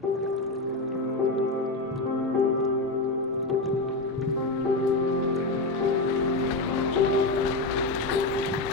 Hey,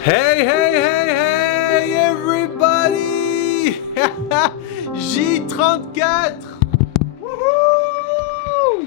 hey, hey, hey, everybody! J34! Wouhou!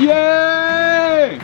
Yeah!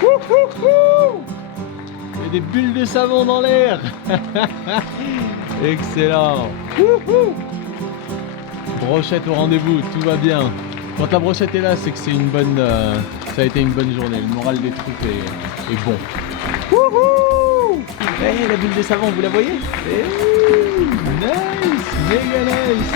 Wouhouhou! Il y a des bulles de savon dans l'air! Excellent! Wouhou! Brochette au rendez-vous, tout va bien. Quand la brochette est là, c'est que c'est une bonne, ça a été une bonne journée. Le moral des troupes est bon. Wouhou! Hey, la bulle de savon, vous la voyez? Hey, nice, méga nice.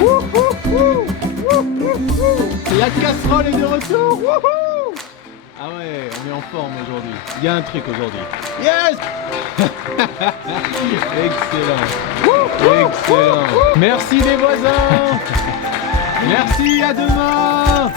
Wouhou! La casserole est de retour. Wouhou! Ah ouais, on est en forme aujourd'hui. Il y a un truc aujourd'hui. Yes! Excellent. Excellent. Merci les voisins. Merci, à demain.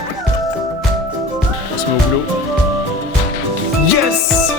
On se met au boulot. Yes!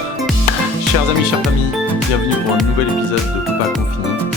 Chers amis, chères familles, bienvenue pour un nouvel épisode de Papa Confini.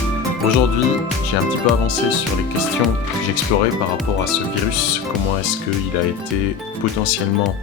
Aujourd'hui, j'ai un petit peu avancé sur les questions que j'explorais par rapport à ce virus. Comment est-ce qu'il a été potentiellement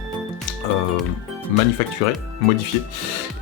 manufacturé, modifié,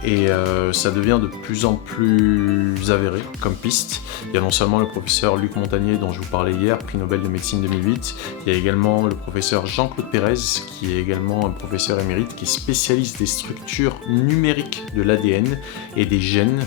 et ça devient de plus en plus avéré comme piste. Il y a non seulement le professeur Luc Montagnier dont je vous parlais hier, prix Nobel de médecine 2008, il y a également le professeur Jean-Claude Pérez qui est également un professeur émérite qui spécialise des structures numériques de l'ADN et des gènes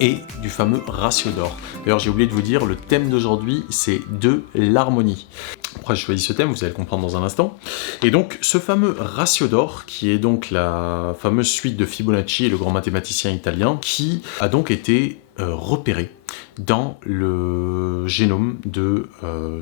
et du fameux ratio d'or. D'ailleurs, j'ai oublié de vous dire, le thème d'aujourd'hui, c'est de l'harmonie. Pourquoi j'ai choisi ce thème, vous allez le comprendre dans un instant. Et donc, ce fameux ratio d'or, qui est donc la fameuse suite de Fibonacci, le grand mathématicien italien, qui a donc été repéré dans le génome de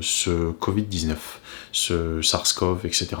ce Covid-19, ce SARS-CoV, etc.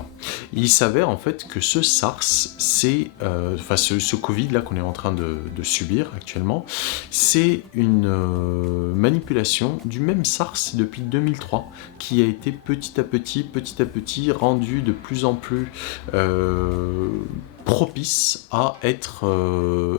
Il s'avère en fait que ce SARS, c'est, ce Covid là qu'on est en train de subir actuellement, c'est une manipulation du même SARS depuis 2003, qui a été petit à petit rendu de plus en plus propice à être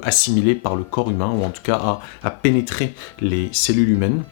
assimilé par le corps humain, ou en tout cas à pénétrer les cellules humaines,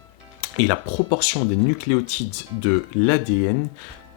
et la proportion des nucléotides de l'ADN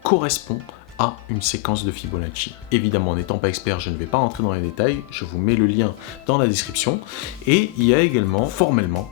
correspond à une séquence de Fibonacci. Évidemment, n'étant pas expert, je ne vais pas rentrer dans les détails, je vous mets le lien dans la description, et il y a également, formellement,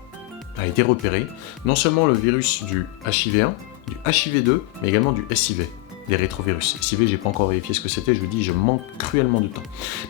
a été repéré, non seulement le virus du HIV1, du HIV2, mais également du SIV. Des rétrovirus. SIV, j'ai pas encore vérifié ce que c'était, je vous dis, je manque cruellement de temps.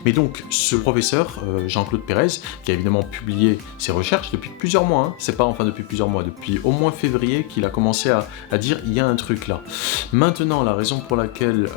Mais donc, ce professeur, Jean-Claude Pérez, qui a évidemment publié ses recherches depuis plusieurs mois, hein, c'est pas enfin depuis plusieurs mois, depuis au moins février qu'il a commencé à dire, il y a un truc là. Maintenant, la raison pour laquelle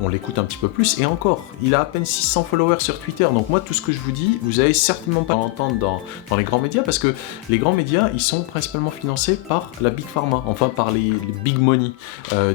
on l'écoute un petit peu plus, et encore, il a à peine 600 followers sur Twitter, donc moi, tout ce que je vous dis, vous allez certainement pas l'entendre dans les grands médias, parce que les grands médias, ils sont principalement financés par la Big Pharma, enfin par les Big Money,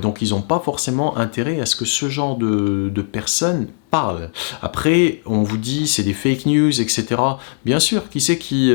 donc ils n'ont pas forcément intérêt à ce que ce genre de personnes parlent. Après, on vous dit c'est des fake news, etc. Bien sûr, qui c'est qui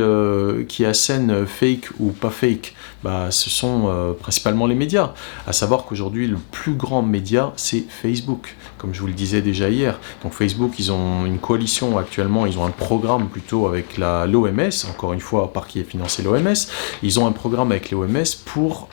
assène fake ou pas fake? Bah, ce sont principalement les médias. À savoir qu'aujourd'hui, le plus grand média, c'est Facebook, comme je vous le disais déjà hier. Donc Facebook, ils ont une coalition actuellement, ils ont un programme plutôt avec l'OMS, encore une fois, par qui est financé l'OMS. Ils ont un programme avec l'OMS pour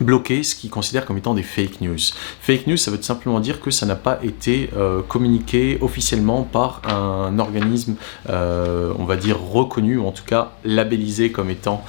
bloquer ce qu'ils considèrent comme étant des fake news. Fake news, ça veut tout simplement dire que ça n'a pas été communiqué officiellement par un organisme, on va dire reconnu, ou en tout cas labellisé comme étant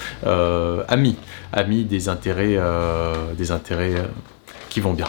ami des intérêts qui vont bien.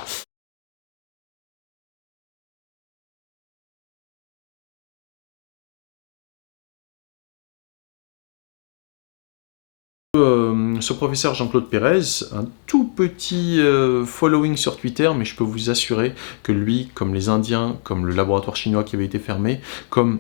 Ce professeur Jean-Claude Pérez, un tout petit following sur Twitter, mais je peux vous assurer que lui, comme les Indiens, comme le laboratoire chinois qui avait été fermé, comme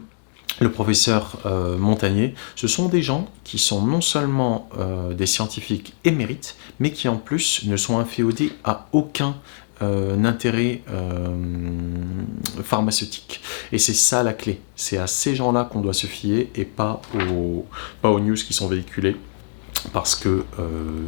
le professeur Montagnier, ce sont des gens qui sont non seulement des scientifiques émérites, mais qui en plus ne sont inféodés à aucun intérêt pharmaceutique. Et c'est ça la clé. C'est à ces gens-là qu'on doit se fier et pas aux news qui sont véhiculées parce que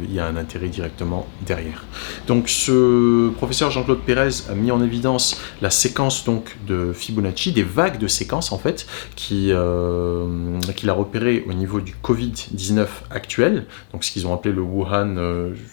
il y a un intérêt directement derrière. Donc ce professeur Jean-Claude Pérez a mis en évidence la séquence donc de Fibonacci, des vagues de séquences en fait, qu'il a repéré au niveau du Covid-19 actuel, donc ce qu'ils ont appelé le Wuhan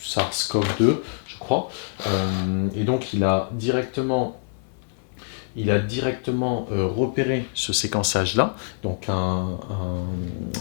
SARS-CoV-2, je crois. Et donc il a directement repéré ce séquençage-là, donc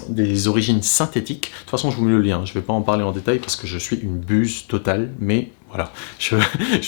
des origines synthétiques. De toute façon, je vous mets le lien, je ne vais pas en parler en détail parce que je suis une buse totale, mais voilà, je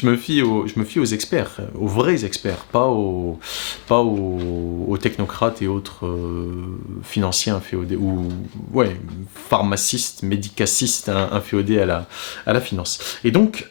me fie aux experts, aux vrais experts, pas aux technocrates et autres financiers inféodés, ou pharmacistes, médicacistes inféodés à la finance. Et donc,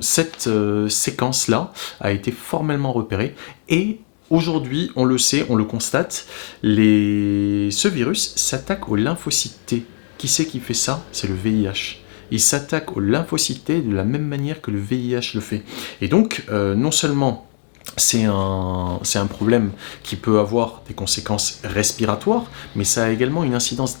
cette séquence-là a été formellement repérée, et aujourd'hui, on le sait, on le constate, ce virus s'attaque aux lymphocytes T. Qui c'est qui fait ça? C'est le VIH. Il s'attaque aux lymphocytes T de la même manière que le VIH le fait. Et donc, non seulement c'est un problème qui peut avoir des conséquences respiratoires, mais ça a également une incidence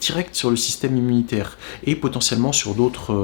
directe sur le système immunitaire et potentiellement sur d'autres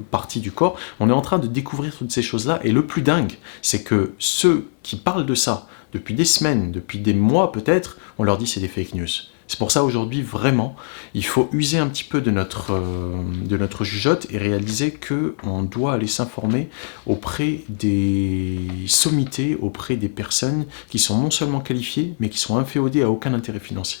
parties du corps. On est en train de découvrir toutes ces choses-là, et le plus dingue, c'est que ceux qui parlent de ça depuis des semaines, depuis des mois peut-être, on leur dit c'est des fake news. C'est pour ça aujourd'hui, vraiment, il faut user un petit peu de notre jugeote et réaliser qu'on doit aller s'informer auprès des sommités, auprès des personnes qui sont non seulement qualifiées, mais qui sont inféodées à aucun intérêt financier.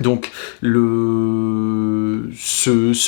Donc, ce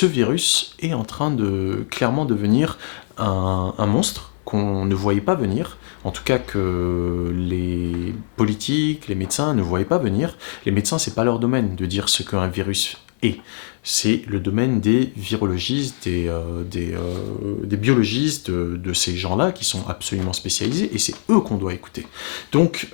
virus est en train de clairement devenir un monstre qu'on ne voyait pas venir, en tout cas que les politiques, les médecins ne voyaient pas venir. Les médecins, c'est pas leur domaine de dire ce qu'un virus est. C'est le domaine des virologistes, des biologistes, de ces gens-là qui sont absolument spécialisés, et c'est eux qu'on doit écouter. Donc,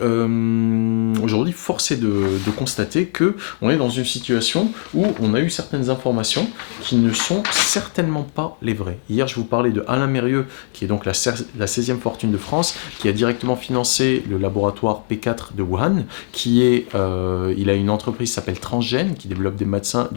aujourd'hui, force est de constater qu'on est dans une situation où on a eu certaines informations qui ne sont certainement pas les vraies. Hier, je vous parlais de Alain Mérieux, qui est donc la 16e fortune de France, qui a directement financé le laboratoire P4 de Wuhan, il a une entreprise qui s'appelle Transgène, qui développe des vaccins,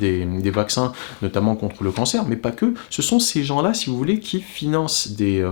notamment contre le cancer, mais pas que. Ce sont ces gens-là, si vous voulez, qui financent des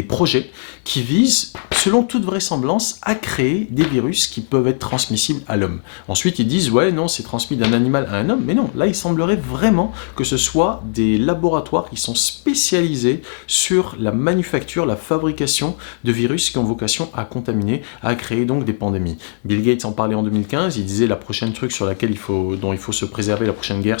projets qui visent, selon toute vraisemblance, à créer des virus qui peuvent être transmissibles à l'homme. Ensuite, ils disent, ouais, non, c'est transmis d'un animal à un homme, mais non, là, il semblerait vraiment que ce soit des laboratoires qui sont spécialisés sur la manufacture, la fabrication de virus qui ont vocation à contaminer, à créer donc des pandémies. Bill Gates en parlait en 2015, il disait la prochaine truc sur laquelle dont il faut se préserver, la prochaine guerre,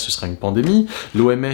ce sera une pandémie. L'OMS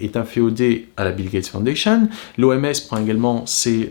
est inféodée à la Bill Gates Foundation. L'OMS prend également ces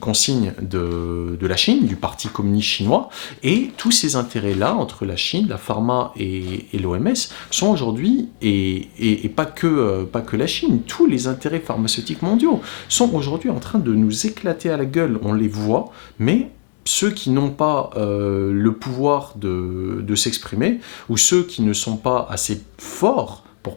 consignes de la Chine, du Parti communiste chinois, et tous ces intérêts-là entre la Chine, la pharma et l'OMS sont aujourd'hui, et pas que la Chine, tous les intérêts pharmaceutiques mondiaux sont aujourd'hui en train de nous éclater à la gueule. On les voit, mais ceux qui n'ont pas le pouvoir de s'exprimer, ou ceux qui ne sont pas assez forts pour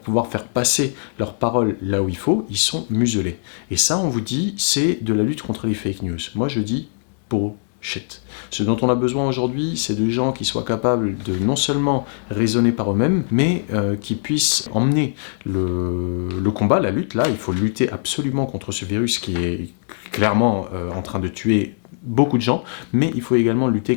pouvoir faire passer leurs paroles là où il faut, ils sont muselés. Et ça, on vous dit, c'est de la lutte contre les fake news. Moi, je dis bullshit. Ce dont on a besoin aujourd'hui, c'est de gens qui soient capables de non seulement raisonner par eux-mêmes, mais qui puissent emmener le combat, la lutte. Là, il faut lutter absolument contre ce virus qui est clairement en train de tuer beaucoup de gens, mais il faut également lutter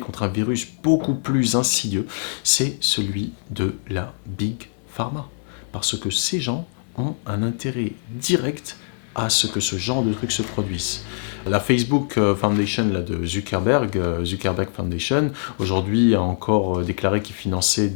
contre un virus beaucoup plus insidieux, c'est celui de la Big Pharma. Parce que ces gens ont un intérêt direct à ce que ce genre de trucs se produisent. La Facebook Foundation là, de Zuckerberg Foundation, aujourd'hui a encore déclaré qu'il finançait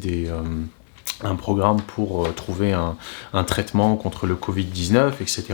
un programme pour trouver un traitement contre le Covid-19, etc.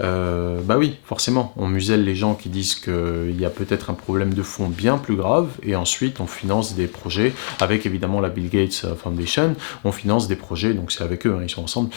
Bah oui, forcément, on muselle les gens qui disent qu'il y a peut-être un problème de fond bien plus grave, et ensuite on finance des projets, avec évidemment la Bill Gates Foundation, on finance des projets, donc c'est avec eux, hein, ils sont ensemble,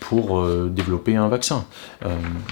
pour développer un vaccin.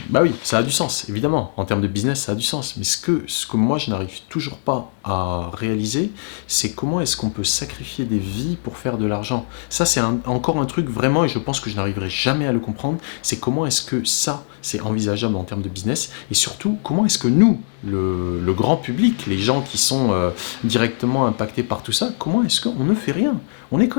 Bah oui, ça a du sens, évidemment, en termes de business, ça a du sens, mais ce que moi je n'arrive toujours pas à réaliser, c'est comment est-ce qu'on peut sacrifier des vies pour faire de l'argent. Ça, c'est encore un truc vraiment, et je pense que je n'arriverai jamais à le comprendre, c'est comment est-ce que ça, c'est envisageable en termes de business, et surtout, comment est-ce que nous, le grand public, les gens qui sont directement impactés par tout ça, comment est-ce qu'on ne fait rien? On est quand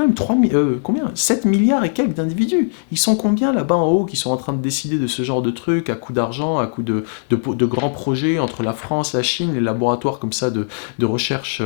même 7 milliards et quelques d'individus. Ils sont combien là-bas en haut qui sont en train de décider de ce genre de trucs, à coup d'argent, à coup de grands projets entre la France, la Chine, les laboratoires comme ça de recherche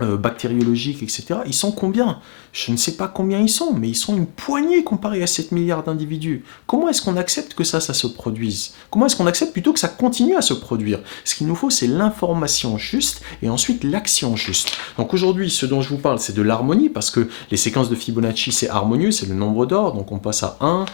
bactériologique, etc. Ils sont combien? Je ne sais pas combien ils sont, mais ils sont une poignée comparés à 7 milliards d'individus. Comment est-ce qu'on accepte que ça se produise? Comment est-ce qu'on accepte plutôt que ça continue à se produire? Ce qu'il nous faut, c'est l'information juste et ensuite l'action juste. Donc aujourd'hui, ce dont je vous parle, c'est de l'harmonie, parce que les séquences de Fibonacci, c'est harmonieux, c'est le nombre d'or, donc on passe à 1,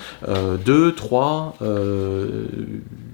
2, 3,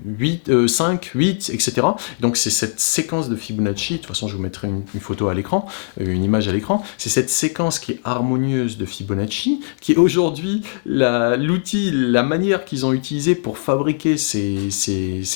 8, 5, 8, etc. Donc c'est cette séquence de Fibonacci, de toute façon je vous mettrai une photo à l'écran, une image à l'écran, c'est cette séquence qui est harmonieuse de Fibonacci, qui est aujourd'hui l'outil, la manière qu'ils ont utilisé pour fabriquer ces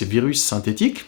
virus synthétiques.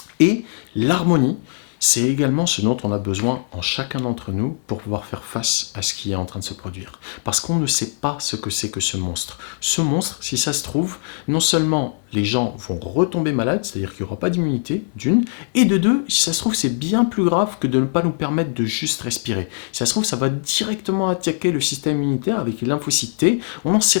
Et l'harmonie, c'est également ce dont on a besoin en chacun d'entre nous pour pouvoir faire face à ce qui est en train de se produire. Parce qu'on ne sait pas ce que c'est que ce monstre. Ce monstre, si ça se trouve, non seulement les gens vont retomber malades, c'est-à-dire qu'il n'y aura pas d'immunité, d'une, et de deux, si ça se trouve, c'est bien plus grave que de ne pas nous permettre de juste respirer. Si ça se trouve, ça va directement attaquer le système immunitaire avec les lymphocytes T. On n'en sait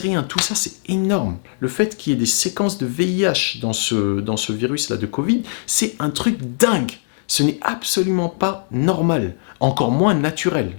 rien. Tout ça, c'est énorme. Le fait qu'il y ait des séquences de VIH dans ce virus-là de Covid, c'est un truc dingue. Ce n'est absolument pas normal, encore moins naturel.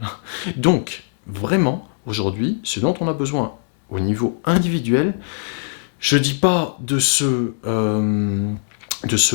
Donc, vraiment, aujourd'hui, ce dont on a besoin au niveau individuel, je ne dis pas de se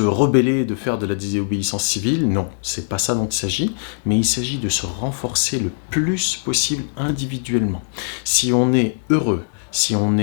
rebeller, de faire de la désobéissance civile, non, c'est pas ça dont il s'agit, mais il s'agit de se renforcer le plus possible individuellement. Si on est heureux, si on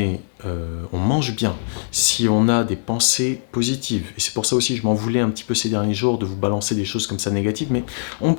mange bien, si on a des pensées positives, et c'est pour ça aussi je m'en voulais un petit peu ces derniers jours de vous balancer des choses comme ça négatives, mais on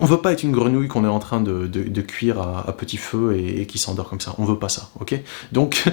veut pas être une grenouille qu'on est en train de cuire à petit feu et qui s'endort comme ça, on veut pas ça, ok? Donc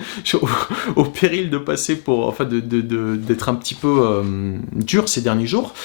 au péril de passer d'être un petit peu dur ces derniers jours,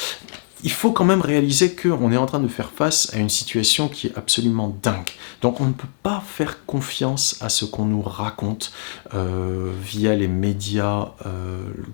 il faut quand même réaliser qu'on est en train de faire face à une situation qui est absolument dingue. Donc on ne peut pas faire confiance à ce qu'on nous raconte via les médias,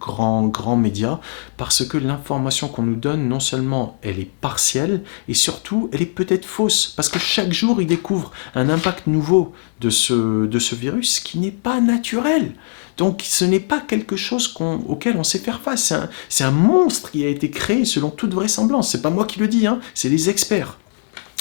grands médias, parce que l'information qu'on nous donne, non seulement elle est partielle, et surtout elle est peut-être fausse, parce que chaque jour ils découvrent un impact nouveau de ce virus qui n'est pas naturel. Donc ce n'est pas quelque chose auquel on sait faire face. C'est un monstre qui a été créé selon toute vraisemblance. C'est pas moi qui le dis, hein, c'est les experts.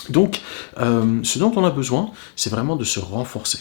Donc ce dont on a besoin, c'est vraiment de se renforcer.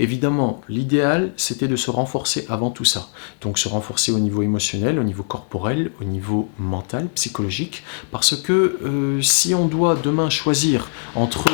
Évidemment, l'idéal, c'était de se renforcer avant tout ça. Donc se renforcer au niveau émotionnel, au niveau corporel, au niveau mental, psychologique. Parce que si on doit demain choisir entre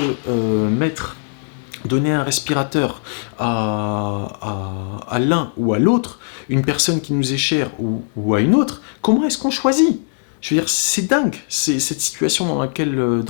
donner un respirateur à l'un ou à l'autre, une personne qui nous est chère ou à une autre, comment est-ce qu'on choisit? Je veux dire, c'est dingue, c'est cette situation dans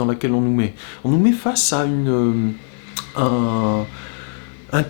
laquelle on nous met. On nous met face à une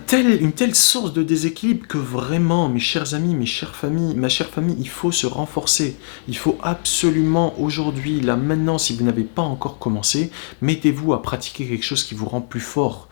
telle source de déséquilibre que vraiment, mes chers amis, ma chère famille, il faut se renforcer. Il faut absolument aujourd'hui, là maintenant, si vous n'avez pas encore commencé, mettez-vous à pratiquer quelque chose qui vous rend plus fort.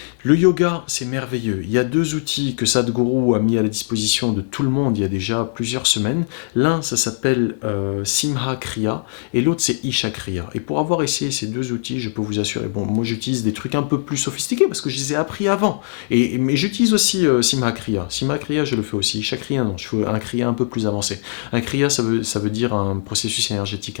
Le yoga, c'est merveilleux. Il y a 2 outils que Sadhguru a mis à la disposition de tout le monde il y a déjà plusieurs semaines. L'un, ça s'appelle Simha Kriya et l'autre, c'est Isha Kriya. Et pour avoir essayé ces 2 outils, je peux vous assurer, bon, moi j'utilise des trucs un peu plus sophistiqués parce que je les ai appris avant. Mais j'utilise aussi Simha Kriya. Simha Kriya, je le fais aussi. Isha Kriya, non, je fais un Kriya un peu plus avancé. Un Kriya, ça veut dire un processus énergétique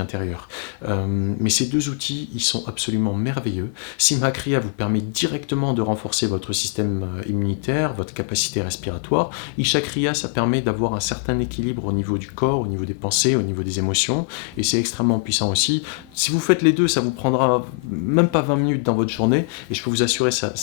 intérieur. Mais ces 2 outils, ils sont absolument merveilleux. Simha Kriya vous permet directement de renforcer votre système immunitaire, votre capacité respiratoire. Isha Kriya, ça permet d'avoir un certain équilibre au niveau du corps, au niveau des pensées, au niveau des émotions, et c'est extrêmement puissant aussi. Si vous faites les 2, ça vous prendra même pas 20 minutes dans votre journée, et je peux vous assurer, ça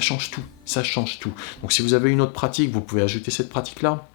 change tout, ça change tout. Donc si vous avez une autre pratique, vous pouvez ajouter cette pratique-là,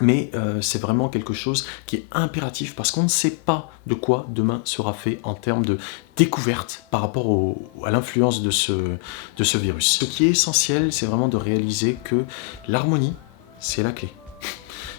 mais c'est vraiment quelque chose qui est impératif parce qu'on ne sait pas de quoi demain sera fait en termes de découverte par rapport à l'influence de ce virus. Ce qui est essentiel, c'est vraiment de réaliser que l'harmonie, c'est la clé.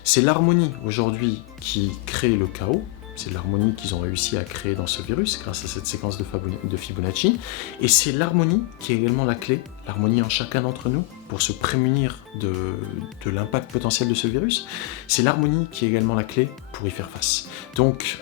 C'est l'harmonie aujourd'hui qui crée le chaos, C'est l'harmonie qu'ils ont réussi à créer dans ce virus grâce à cette séquence de Fibonacci. Et c'est l'harmonie qui est également la clé, l'harmonie en chacun d'entre nous, pour se prémunir de l'impact potentiel de ce virus. C'est l'harmonie qui est également la clé pour y faire face. Donc,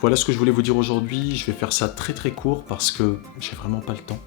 voilà ce que je voulais vous dire aujourd'hui. Je vais faire ça très très court parce que j'ai vraiment pas le temps.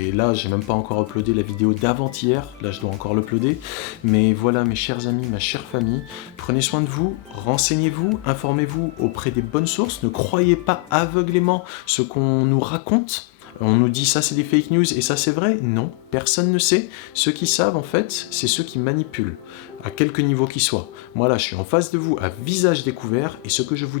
Là, j'ai même pas encore uploadé la vidéo d'avant-hier. Là, je dois encore l'uploader. Mais voilà, mes chers amis, ma chère famille, prenez soin de vous, renseignez-vous, informez-vous auprès des bonnes sources. Ne croyez pas aveuglément ce qu'on nous raconte. On nous dit ça c'est des fake news et ça c'est vrai. Non, personne ne sait. Ceux qui savent en fait, c'est ceux qui manipulent, à quelque niveau qu'ils soient. Moi là, je suis en face de vous à visage découvert et ce que je vous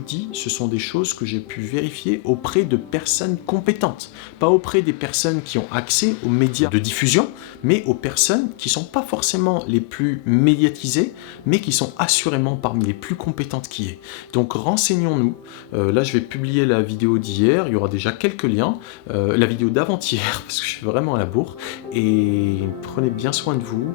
dis, ce sont des choses que j'ai pu vérifier auprès de personnes compétentes. Pas auprès des personnes qui ont accès aux médias de diffusion, mais aux personnes qui ne sont pas forcément les plus médiatisées, mais qui sont assurément parmi les plus compétentes qui est. Donc renseignons-nous. Là, je vais publier la vidéo d'hier, il y aura déjà quelques liens. La vidéo d'avant-hier, parce que je suis vraiment à la bourre, et prenez bien soin de vous.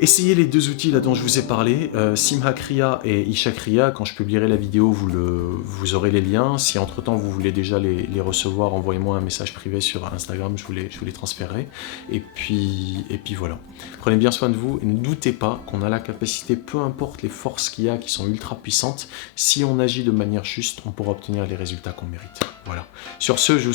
Essayez les deux outils là dont je vous ai parlé, Simhakriya et Ishakriya. Quand je publierai la vidéo, vous aurez les liens. Si entre-temps vous voulez déjà les recevoir, envoyez-moi un message privé sur Instagram, je vous les transférerai. Et puis voilà. Prenez bien soin de vous et ne doutez pas qu'on a la capacité, peu importe les forces qu'il y a qui sont ultra puissantes, si on agit de manière juste, on pourra obtenir les résultats qu'on mérite. Voilà. Sur ce, je vous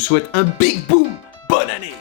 souhaite un big boom. Bonne année!